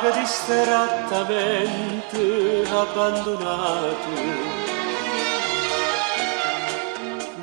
vaga distrattamente abbandonato,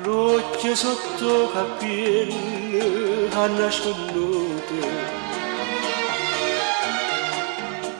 l'occhio sotto capelli a nasconduto,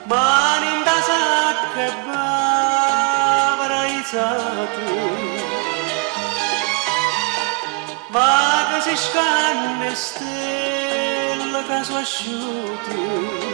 mani in da sacca e paralizzate, vaga si scanne stelle caso asciutte.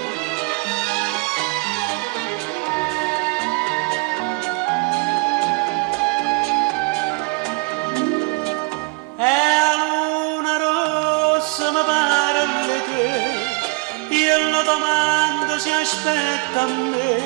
Domanda si aspetta a me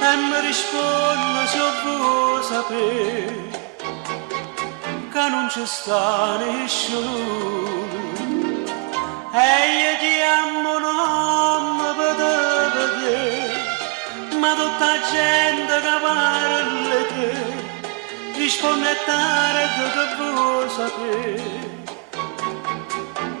e mi risponde se vuoi sapere che non ci sta nessuno e io ti amo non mi potete vedere ma tutta la gente che parla di te risponde tardi che vuoi sapere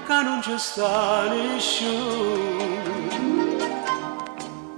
che non ci sta nessuno.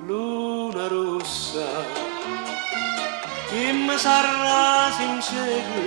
Luna rossa, chi mi sarà sincero?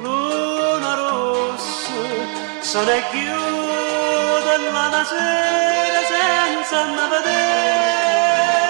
Luna rossa, se ne chiude la sera senza me vedere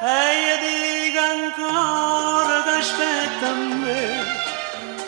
e io dico ancora che aspetta a me,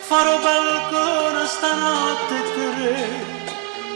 farò balcone stanotte e tre.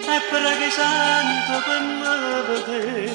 E preghi santo per me vedere,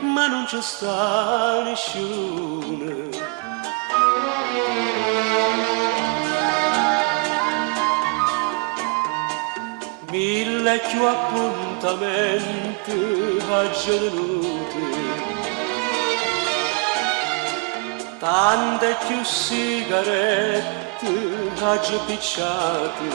ma non ci sta nessuno. Mille più appuntamenti oggi venuti, tante più sigarette oggi picciate,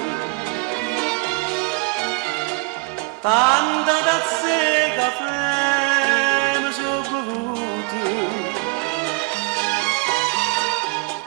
tanta tazze caffè mi sono bevuti,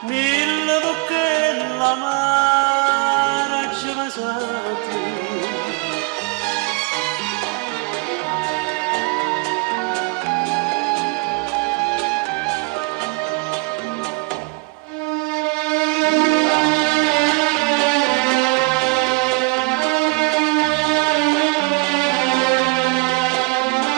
mille bocche l'amara ci basati.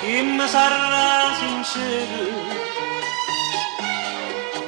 Chi mi sarà sincero,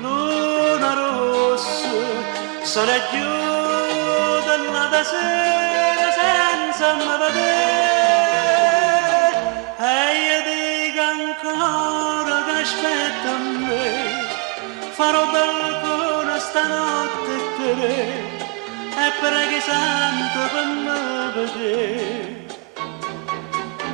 luna rossa, se ne chiude la sera senza me vedere e io dico ancora che aspetta a me, farò balcone stanotte e tre e preghi santo per me vedere,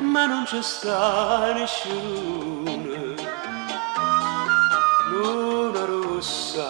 ma non ci sta nessuno. Luna rossa,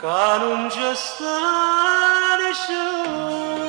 che non ci sta nessuno.